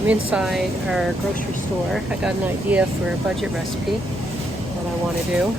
I'm inside our grocery store. I got an idea for a budget recipe that I want to do.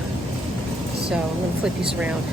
So I'm going to flip these around.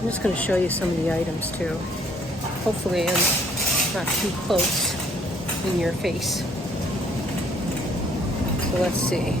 I'm just going to show you some of the items too. Hopefully I'm not too close in your face. So let's see.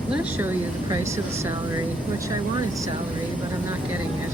I'm going to show you the price of the celery, which I wanted celery, but I'm not getting it.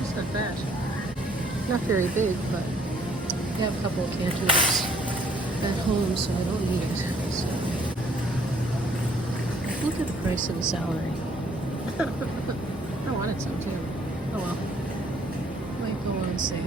It's not bad. Not very big, but I have a couple of cantaloupes at home, so I don't need it. So look at the price of the celery. I wanted some too. Oh well. Might go on sale.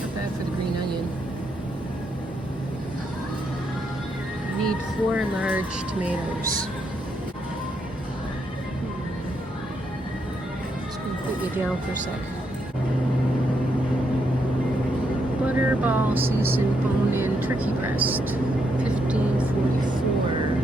Not bad for the green onion. I need 4 large tomatoes. Just gonna put you down for a sec. Butterball seasoned bone-in turkey breast, $15.44.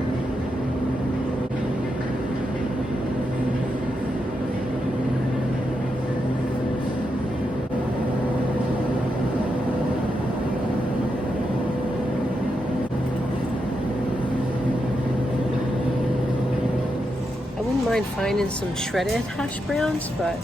I wouldn't mind finding some shredded hash browns, but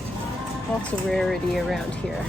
that's a rarity around here.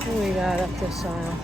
What do we got up this aisle?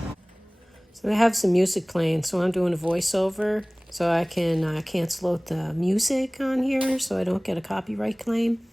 So they have some music playing, so I'm doing a voiceover so I can cancel out the music on here so I don't get a copyright claim.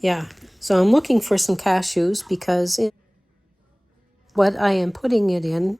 Yeah, so I'm looking for some cashews because what I am putting it in,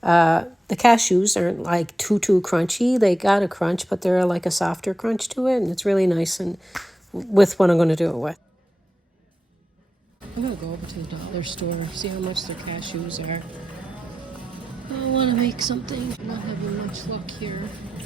the cashews aren't like too crunchy. They got a crunch, but they're like a softer crunch to it, and it's really nice and with what I'm going to do it with. I'm going to go over to the dollar store, see how much their cashews are. I want to make something. I'm not having much luck here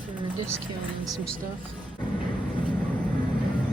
for a discount on some stuff.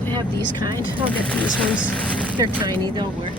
They have these kind. I'll get these ones. They're tiny, they'll work.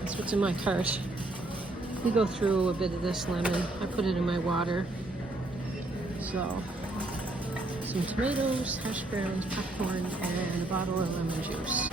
That's what's in my cart. We go through a bit of this lemon. I put it in my water. So, some tomatoes, hash browns, popcorn, and a bottle of lemon juice.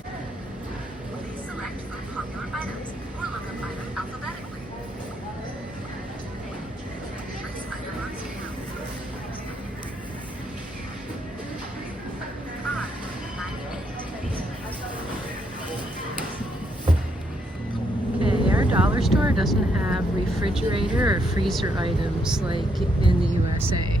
Dollar store doesn't have refrigerator or freezer items like in the USA.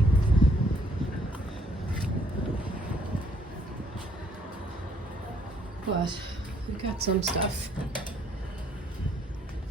But we got some stuff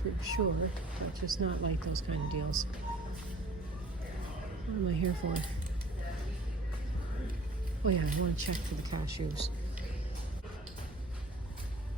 for sure, but just not like those kind of deals. What am I here for? Oh yeah, I want to check for the cashews.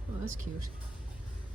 Oh, that's cute.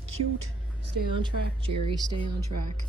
Cute. Stay on track, Jerry, stay on track.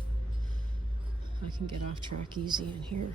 I can get off track easy in here.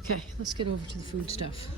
Okay, let's get over to the food stuff.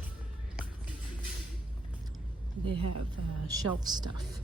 They have shelf stuff.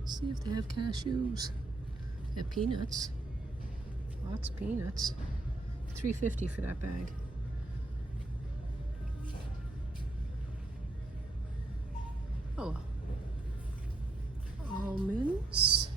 Let's see if they have cashews. They have peanuts. Lots of peanuts. $3.50 for that bag. Oh, almonds,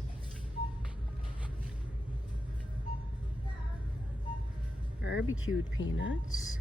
barbecued peanuts,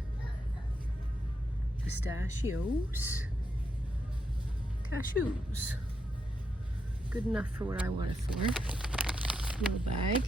pistachios, cashews. Good enough for what I want it for. Little bag.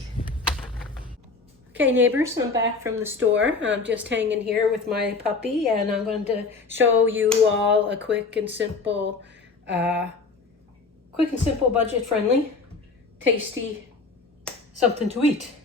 Okay, neighbors, I'm back from the store. I'm just hanging here with my puppy, and I'm going to show you all a quick and simple, budget-friendly, tasty something to eat.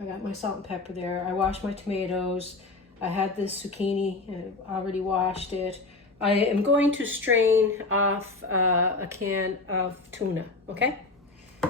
I got my salt and pepper there. I washed my tomatoes. I had this zucchini, I've already washed it. I am going to strain off a can of tuna, okay?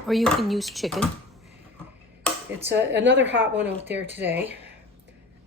Or you can use chicken. It's another hot one out there today.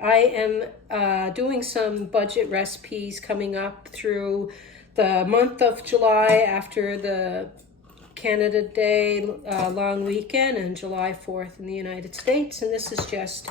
I am doing some budget recipes coming up through the month of July after the Canada Day long weekend and July 4th in the United States. And this is just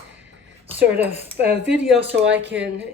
sort of a video so I can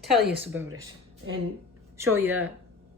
tell you about it and show you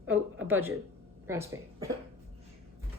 a budget recipe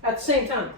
at the same time.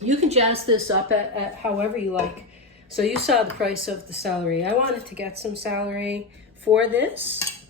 You can jazz this up at however you like. So you saw the price of the celery. I wanted to get some celery for this,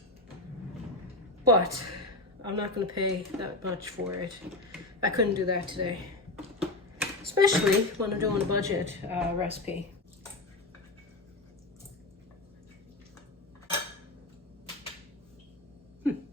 but I'm not going to pay that much for it. I couldn't do that today, especially when I'm doing a budget recipe.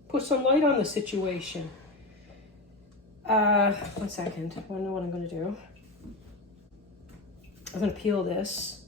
Put some light on the situation. 1 second. I don't know what I'm going to do. I'm going to peel this.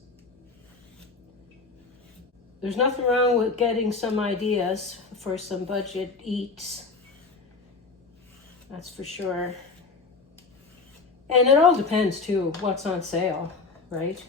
There's nothing wrong with getting some ideas for some budget eats. That's for sure. And it all depends too, what's on sale, right?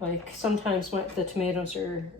Like sometimes the tomatoes are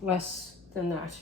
less than that.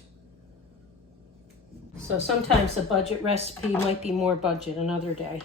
So sometimes a budget recipe might be more budget another day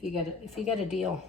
if you get a deal.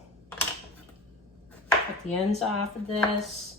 Cut the ends off of this.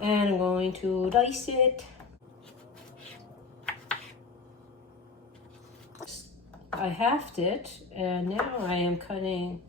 And I'm going to dice it. I halved it, and now I am cutting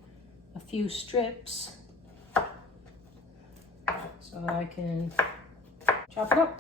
a few strips so I can chop it up.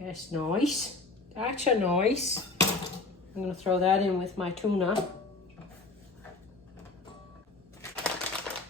That's nice. That's a nice. I'm going to throw that in with my tuna.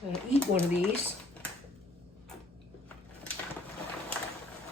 I'm going to eat one of these.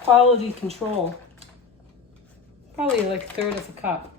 Quality control. Probably like 1/3 of a cup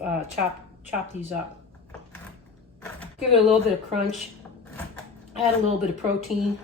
of chop these up. Give it a little bit of crunch. Add a little bit of protein.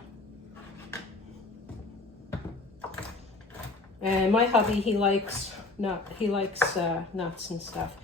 And my hubby, he likes nuts and stuff.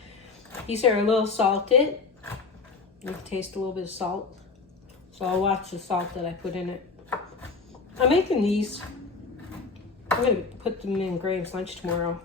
These are a little salted. You can taste a little bit of salt. So I'll watch the salt that I put in it. I'm making these. I'm going to put them in Graham's lunch tomorrow.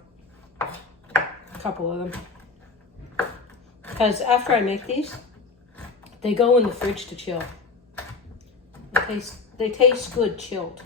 A couple of them. Because after I make these, they go in the fridge to chill. They taste good chilled.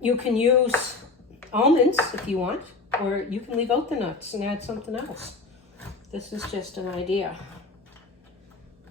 You can use almonds if you want, or you can leave out the nuts and add something else. This is just an idea.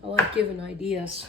I like giving ideas.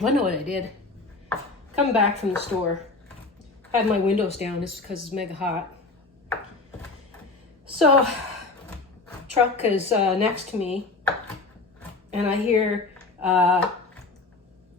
I know what I did. Coming back from the store, I had my windows down just because it's mega hot. So, truck is next to me, and I hear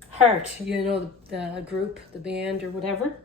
Heart, you know, the group, the band or whatever.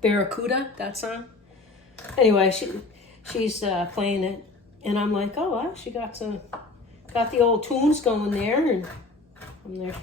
Barracuda, that song. Anyway, she's playing it, and I'm like, oh, well, she got the old tunes going there, and I'm there.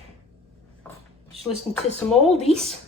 She's listening to some oldies,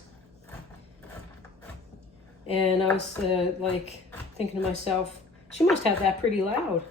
and I was like thinking to myself, she must have that pretty loud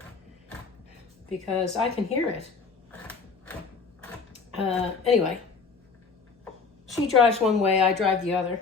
because I can hear it. Anyway, she drives one way, I drive the other.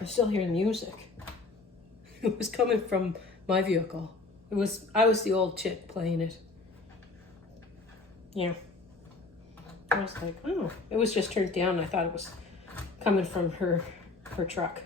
I still hear the music. It was coming from my vehicle. I was the old chick playing it. Yeah. I was like, oh, it was just turned down. I thought it was coming from her truck.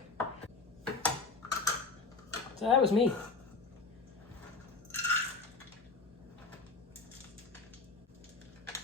So that was me.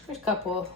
There's a couple.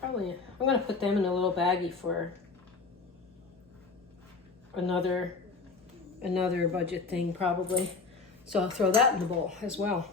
Probably, I'm going to put them in a little baggie for another budget thing probably. So I'll throw that in the bowl as well.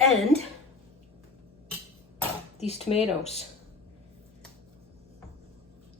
And these tomatoes.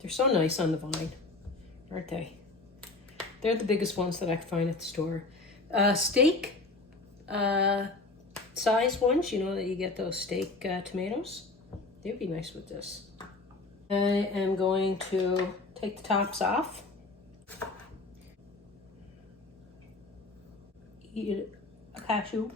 They're so nice on the vine, aren't they? They're the biggest ones that I can find at the store. Steak size ones, you know that you get those steak tomatoes. They'd be nice with this. I am going to take the tops off. Eat a cashew.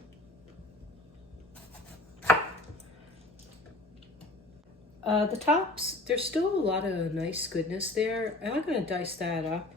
The tops, there's still a lot of nice goodness there. I'm gonna dice that up.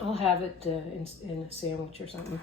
I'll have it in a sandwich or something.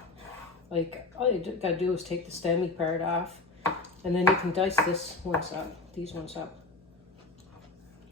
Like, all you gotta do is take the stemmy part off, and then you can dice these ones up.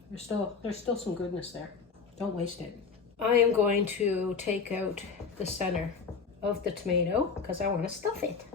There's still some goodness there. Don't waste it. I am going to take out the center of the tomato because I want to stuff it.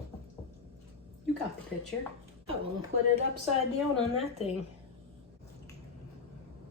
You got the picture. I will put it upside down on that thing.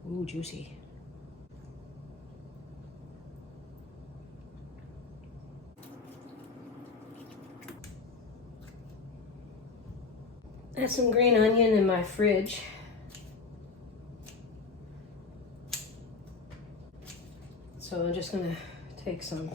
Ooh, juicy. I have some green onion in my fridge. So I'm just gonna take some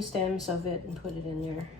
stems of it and put it in there.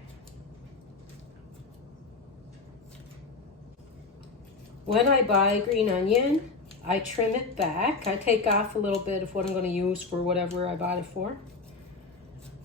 When I buy green onion, I trim it back. I take off a little bit of what I'm going to use for whatever I bought it for.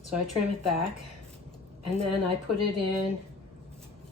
So I trim it back, and then I put it in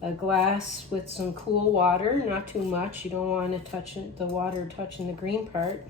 a glass with some cool water, not too much. You don't want to touch it, the water touching the green part.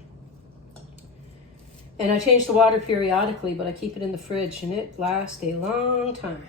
And I change the water periodically, but I keep it in the fridge, and it lasts a long time.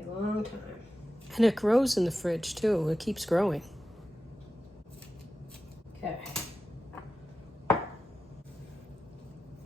A long time. And it grows in the fridge too. It keeps growing. Okay.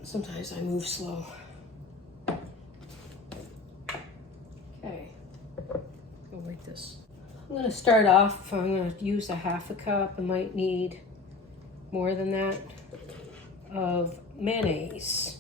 Sometimes I move slow. Okay. Go like this. I'm going to start off. I'm going to use a half a cup. I might need more than that of mayonnaise.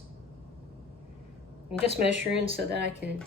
I'm just measuring so that I can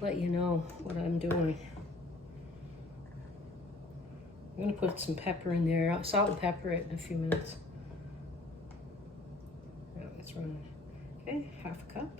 let you know what I'm doing. I'm going to put some pepper in there. I'll salt and pepper it in a few minutes. Oh, it's running. Okay, half a cup.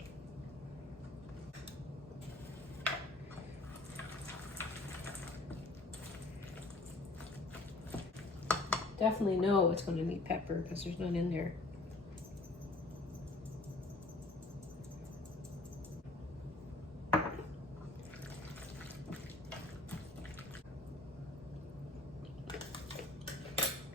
Definitely know it's going to need pepper because there's none in there.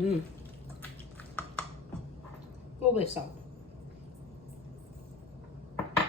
A little bit of salt. I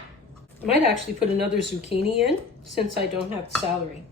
might actually put another zucchini in since I don't have the celery,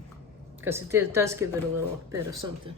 because it does give it a little bit of something.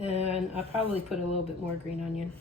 And I'll probably put a little bit more green onion.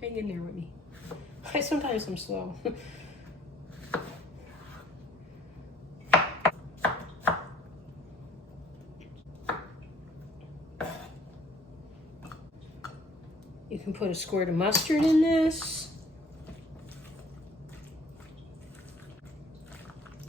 Hang in there with me. Sometimes I'm slow. You can put a squirt of mustard in this.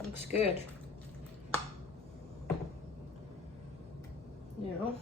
Looks good. Now,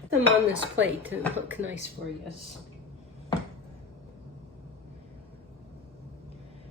put them on this plate to look nice for you.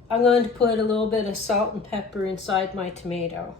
I'm going to put a little bit of salt and pepper inside my tomato.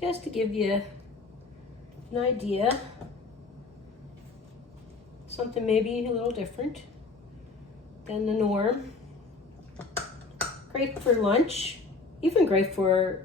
Just to give you an idea, something maybe a little different than the norm. Great for lunch, even great for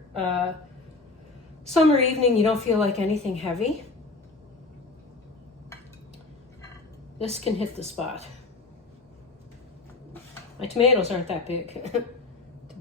summer evening. You don't feel like anything heavy. This can hit the spot. My tomatoes aren't that big, to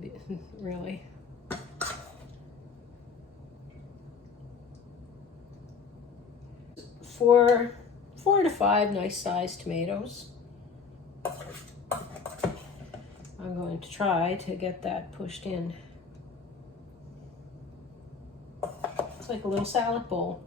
be really. Four to five nice sized tomatoes. going to try to get that pushed in. It's like a little salad bowl.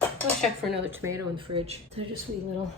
I'll check for another tomato in the fridge. They're just wee little.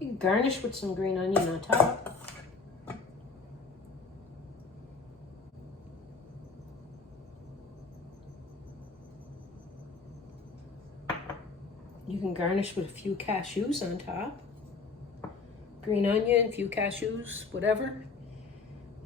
You can garnish with some green onion on top. You can garnish with a few cashews on top. Green onion, a few cashews, whatever.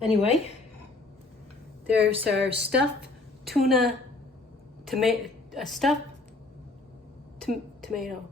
Anyway, there's our stuffed tuna tomato, tomato.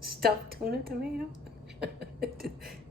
Stuffed tuna tomato?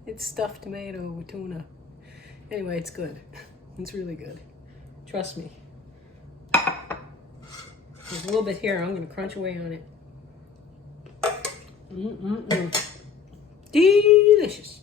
It's stuffed tomato with tuna. Anyway, it's good. It's really good. Trust me. There's a little bit here. I'm going to crunch away on it. Delicious.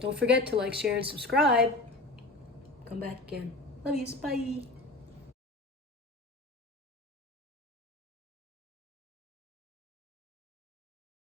Don't forget to like, share, and subscribe. Come back again. Love yous. Bye.